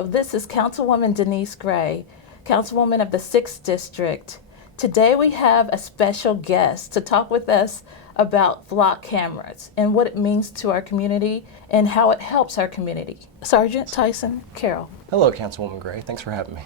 Hello, this is Councilwoman Denise Gray, Councilwoman of the 6th District. Today we have a special guest to talk with us about flock cameras and what it means to our community and how it helps our community. Sergeant Tyson Carroll. Hello, Councilwoman Gray. Thanks for having me.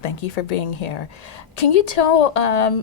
Thank you for being here. Can you tell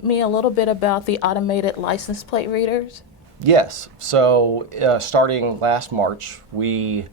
me a little bit about the automated license plate readers? Yes. So starting last March, we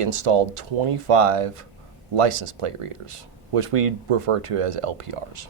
installed 25 license plate readers, which we refer to as LPRs.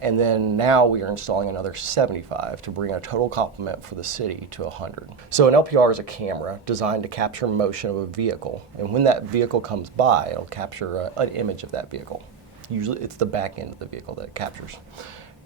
And then now we are installing another 75 to bring a total complement for the city to 100. So an LPR is a camera designed to capture motion of a vehicle. And when that vehicle comes by, it'll capture an image of that vehicle. Usually it's the back end of the vehicle that it captures.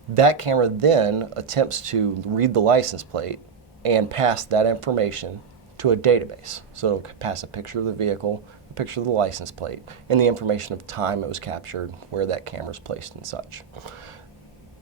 That camera then attempts to read the license plate and pass that information to a database. So it'll pass a picture of the vehicle, a picture of the license plate, and the information of time it was captured, where that camera is placed and such.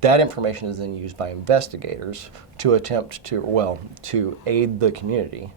That information is then used by investigators to attempt to aid the community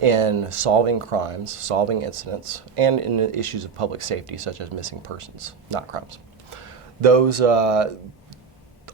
in solving crimes, solving incidents, and in the issues of public safety, such as missing persons, not crimes.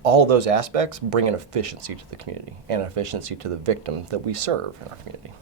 All of those aspects bring an efficiency to the community and an efficiency to the victim that we serve in our community.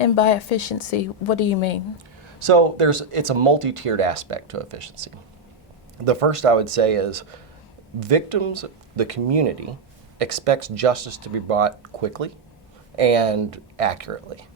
And by efficiency, what do you mean? So it's a multi-tiered aspect to efficiency. The first I would say is victims, the community, expects justice to be brought quickly and accurately.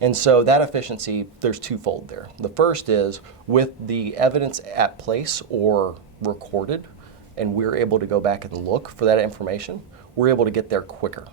And so that efficiency, there's twofold there. The first is with the evidence at place or recorded, and we're able to go back and look for that information, we're able to get there quicker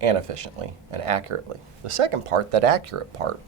and efficiently and accurately. The second part, that accurate part,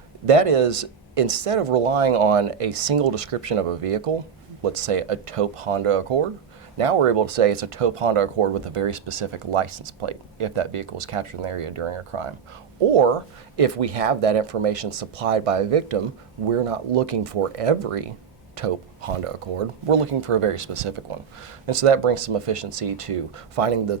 that is instead of relying on a single description of a vehicle, let's say a taupe Honda Accord, now we're able to say it's a taupe Honda Accord with a very specific license plate if that vehicle is captured in the area during a crime. Or if we have that information supplied by a victim, we're not looking for every taupe Honda Accord, we're looking for a very specific one. And so that brings some efficiency to finding the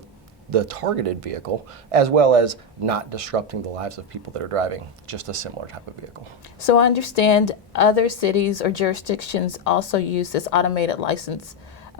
targeted vehicle, as well as not disrupting the lives of people that are driving just a similar type of vehicle. So I understand other cities or jurisdictions also use this automated license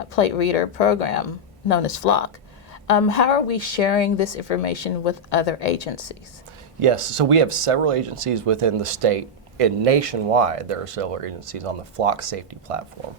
plate reader program known as Flock. How are we sharing this information with other agencies? Yes, so we have several agencies within the state, and nationwide there are several agencies on the Flock safety platform.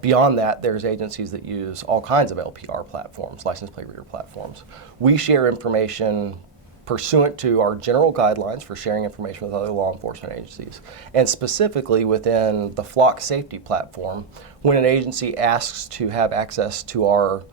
Beyond that, there's agencies that use all kinds of LPR platforms, license plate reader platforms. We share information pursuant to our general guidelines for sharing information with other law enforcement agencies. And specifically within the Flock safety platform, when an agency asks to have access to our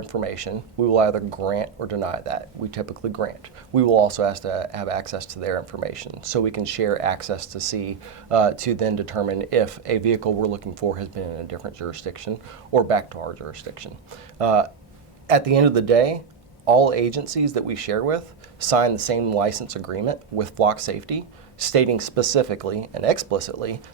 information, we will either grant or deny that. We typically grant. We will also ask to have access to their information so we can share access to see, to then determine if a vehicle we're looking for has been in a different jurisdiction or back to our jurisdiction. At the end of the day, all agencies that we share with sign the same license agreement with Flock Safety, stating specifically and explicitly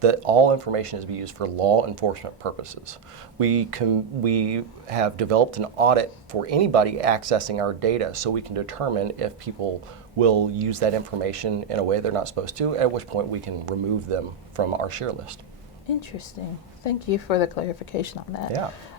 that all information is to be used for law enforcement purposes. We have developed an audit for anybody accessing our data so we can determine if people will use that information in a way they're not supposed to, at which point we can remove them from our share list. Interesting. Thank you for the clarification on that.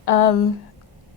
Yeah.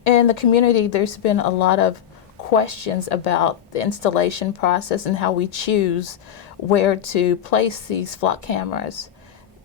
In the community, there's been a lot of questions about the installation process and how we choose where to place these Flock cameras.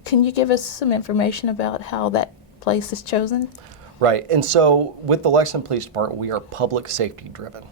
Can you give us some information about how that place is chosen? Right, and so with the Lexington Police Department, we are public safety driven.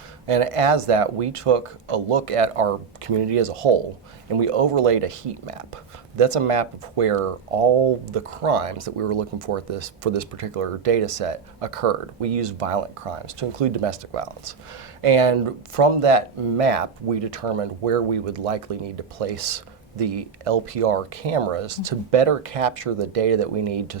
And as that, we took a look at our community as a whole and we overlaid a heat map. That's a map of where all the crimes that we were looking for this particular data set occurred. We used violent crimes to include domestic violence. And from that map, we determined where we would likely need to place the LPR cameras to better capture the data that we need to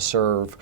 serve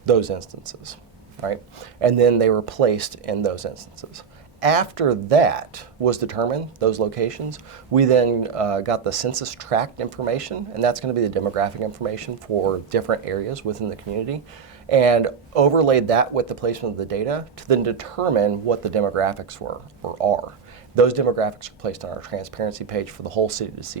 those instances, right? And then they were placed in those instances. After that was determined, those locations, we then got the census tract information, and that's going to be the demographic information for different areas within the community, and overlaid that with the placement of the data to then determine what the demographics were or are. Those demographics are placed on our transparency page for the whole city to see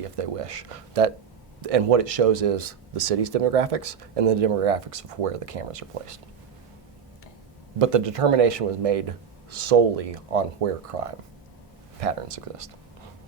if they wish. That And what it shows is the city's demographics and the demographics of where the cameras are placed. But the determination was made solely on where crime patterns exist.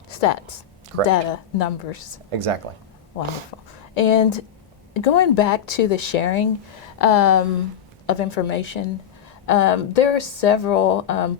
Stats, Correct. data, numbers. Exactly. Wonderful. And going back to the sharing of information, there are several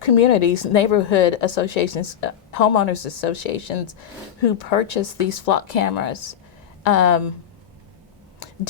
communities, neighborhood associations, homeowners associations who purchase these flock cameras. Do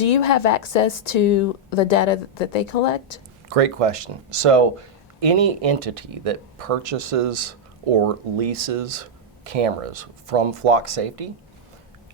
you have access to the data that they collect? Great question. So any entity that purchases or leases cameras from Flock Safety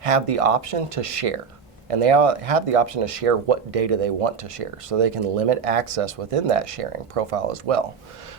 have the option to share. And they have the option to share what data they want to share, so they can limit access within that sharing profile as well.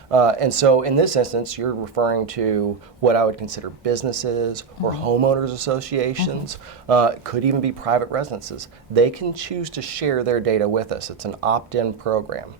And so in this instance, you're referring to what I would consider businesses or homeowners associations. It could even be private residences. They can choose to share their data with us. It's an opt-in program.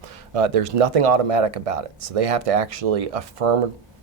There's nothing automatic about it, so they have to actually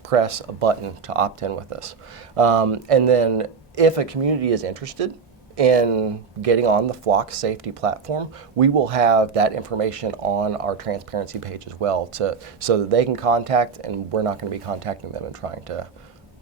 press a button to opt in with us. And then if a community is interested in getting on the Flock Safety platform, we will have that information on our transparency page as well, so that they can contact, and we're not going to be contacting them and trying to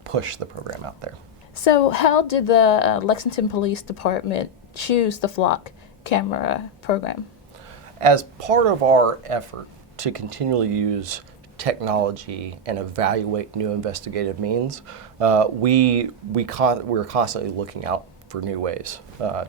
push the program out there. So how did the Lexington Police Department choose the Flock camera program? As part of our effort to continually use technology and evaluate new investigative means, we're constantly looking out for new ways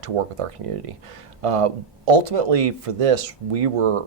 to work with our community. Ultimately, for this, we were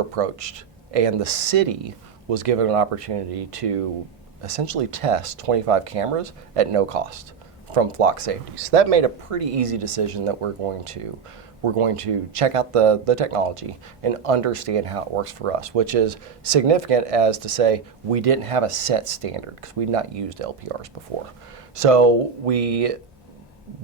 approached, and the city was given an opportunity to essentially test 25 cameras at no cost from Flock Safety. So that made a pretty easy decision that we're going to check out the technology and understand how it works for us, which is significant as to say we didn't have a set standard because we'd not used LPRs before. So we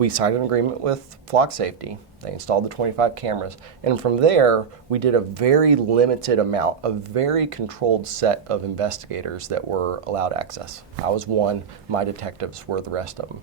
signed an agreement with Flock Safety. They installed the 25 cameras, and from there we did a very limited amount, a very controlled set of investigators that were allowed access. I was one, my detectives were the rest of them.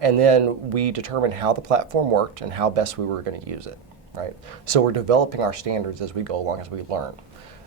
And then we determined how the platform worked and how best we were going to use it, right? So we're developing our standards as we go along, as we learn.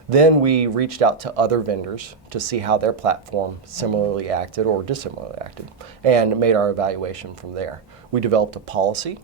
Then we reached out to other vendors to see how their platform similarly acted or dissimilarly acted, and made our evaluation from there. We developed a policy,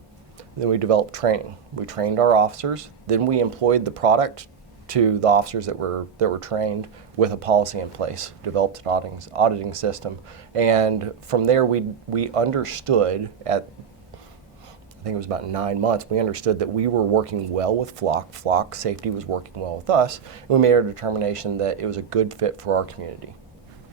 then we developed training. We trained our officers, then we employed the product to the officers that were trained with a policy in place, developed an auditing system, and from there we understood at, I think it was about 9 months, we understood that we were working well with Flock. Flock Safety was working well with us, and we made our determination that it was a good fit for our community.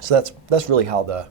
So that's really how the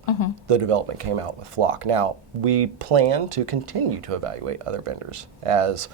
development came out with Flock. Now, we plan to continue to evaluate other vendors as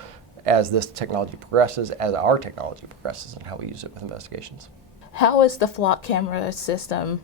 this technology progresses, as our technology progresses, and how we use it with investigations. How is the Flock camera system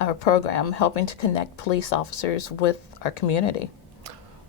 or program helping to connect police officers with our community?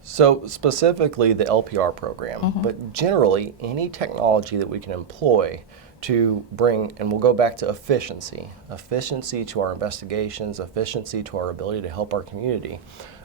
So specifically the LPR program, but generally any technology that we can employ to bring, and we'll go back to efficiency to our investigations, efficiency to our ability to help our community.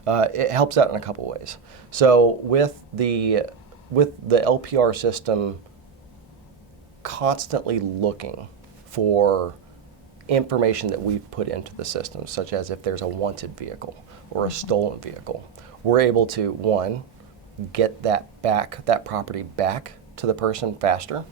It helps out in a couple ways. So with the LPR system constantly looking for information that we've put into the system, such as if there's a wanted vehicle or a stolen vehicle, we're able to, one, get that property back to the person faster,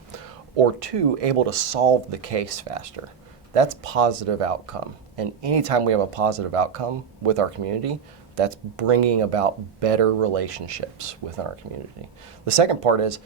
or two, able to solve the case faster. That's positive outcome. And anytime we have a positive outcome with our community, that's bringing about better relationships within our community. The second part is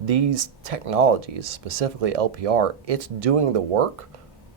these technologies, specifically LPR, it's doing the work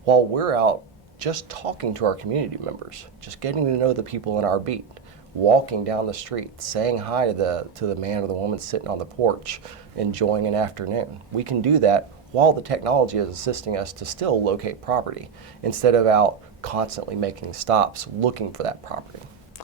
while we're out just talking to our community members, just getting to know the people in our beat, walking down the street, saying hi to the man or the woman sitting on the porch, enjoying an afternoon. We can do that while the technology is assisting us to still locate property instead of out constantly making stops looking for that property.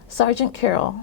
Sergeant Carroll,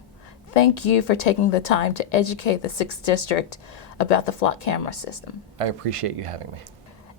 thank you for taking the time to educate the 6th District about the Flock camera system. I appreciate you having me.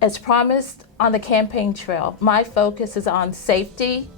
As promised on the campaign trail, my focus is on safety,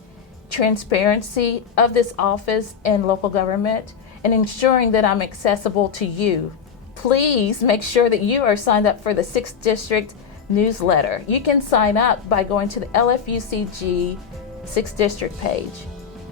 transparency of this office in local government, and ensuring that I'm accessible to you. Please make sure that you are signed up for the 6th District newsletter. You can sign up by going to the LFUCG 6th District page.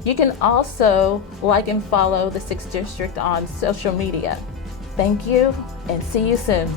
You can also like and follow the 6th District on social media. Thank you, and see you soon.